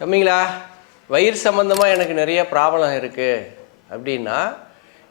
தம்பிங்களா, வயிறு சம்மந்தமாக எனக்கு நிறைய ப்ராப்ளம் இருக்குது அப்படின்னா,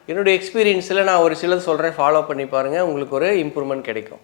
என்னுடைய எக்ஸ்பீரியன்ஸில் நான் ஒரு சிலது சொல்கிறேன், ஃபாலோ பண்ணி பாருங்கள், உங்களுக்கு ஒரு இம்ப்ரூவ்மெண்ட் கிடைக்கும்.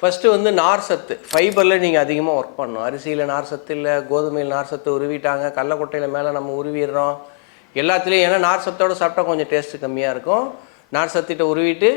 ஃபஸ்ட்டு வந்து நார் சத்து, ஃபைபரில் நீங்கள் அதிகமாக ஒர்க் பண்ணணும். அரிசியில் நார் சத்து இல்லை, கோதுமையில் நார் சத்து உருவிட்டாங்க, கடலக்கொட்டையில் மேலே நம்ம உருவிடுறோம் எல்லாத்துலேயும். ஏன்னா நார் சத்தோடு சாப்பிட்டா கொஞ்சம் டேஸ்ட்டு கம்மியாக இருக்கும், நார் சத்திட்ட உருவிட்டு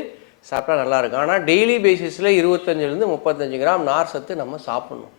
சாப்பிட்டா நல்லாயிருக்கும். ஆனால் டெய்லி பேசிஸில் 25 35 கிராம் நார் சத்து நம்ம சாப்பிட்ணும்.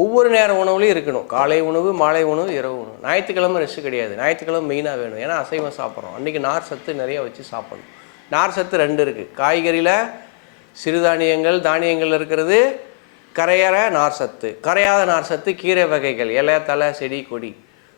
ஒவ்வொரு நேர உணவுலையும் இருக்கணும். காலை உணவு, மாலை உணவு, இரவு உணவு. ஞாயிற்றுக்கிழமை ரெஸ்ட்டு கிடையாது, ஞாயிற்றுக்கிழமை மெயினாக வேணும். ஏன்னா அசைவம் சாப்பிட்றோம், அன்றைக்கி நார் சத்து நிறைய வச்சு சாப்பிடணும். நார் சத்து 2 இருக்குது. காய்கறியில் சிறுதானியங்கள், தானியங்கள் இருக்கிறது கரையாத நார் சத்து, கரையாத நார் சத்து கீரை வகைகள், இலை, தலை, செடி, கொடி.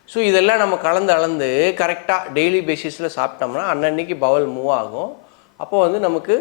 ஸோ இதெல்லாம் நம்ம அளந்து கரெக்டாக டெய்லி பேசிஸில் சாப்பிட்டோம்னா அன்னன்னைக்கு பவல் மூவ் ஆகும். அப்போது வந்து நமக்கு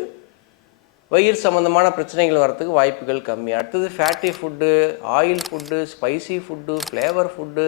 வயிறு சம்மந்தமான பிரச்சனைகள் வரத்துக்கு வாய்ப்புகள் கம்மி. அடுத்தது fatty food, oil food, spicy food, flavour food,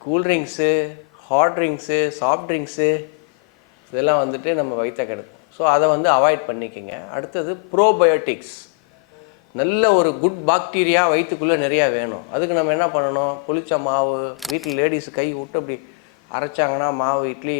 cool drinks, hot drinks, soft drinks, இதெல்லாம் வந்துட்டு நம்ம வயிற்ற கெடுக்கும். ஸோ அதை வந்து அவாய்ட் பண்ணிக்கோங்க. அடுத்தது ப்ரோபயோட்டிக்ஸ், நல்ல ஒரு குட் பாக்டீரியா வயிற்றுக்குள்ளே நிறையா வேணும். அதுக்கு நம்ம என்ன பண்ணணும்? புளிச்ச மாவு, வீட்டில் லேடிஸ் கை விட்டு அப்படி அரைச்சாங்கன்னா மாவு, இட்லி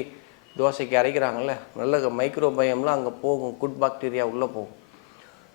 தோசைக்கு அரைக்கிறாங்கல்ல, நல்ல மைக்ரோபயம்லாம் அங்கே போகும், குட் பாக்டீரியா உள்ளே போகும்.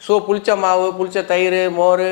ஸோ புளிச்ச மாவு, புளிச்ச தயிர், மோர்,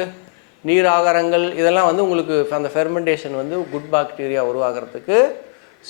நீர் ஆகாரங்கள் இதெல்லாம் வந்து உங்களுக்கு அந்த ஃபெர்மெண்டேஷன் வந்து குட் பாக்டீரியா உருவாகிறதுக்கு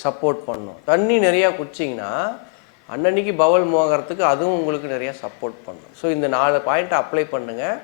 சப்போர்ட் பண்ணும். தண்ணி நிறையா குடிச்சிங்கன்னா அன்னன்னைக்கு பவல் மூவாகிறதுக்கு அதுவும் உங்களுக்கு நிறையா சப்போர்ட் பண்ணும். ஸோ இந்த 4 பாயிண்ட்டை அப்ளை பண்ணுங்கள்,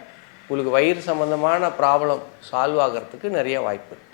உங்களுக்கு வயிறு சம்மந்தமான ப்ராப்ளம் சால்வ் ஆகிறதுக்கு நிறைய வாய்ப்பு இருக்குது.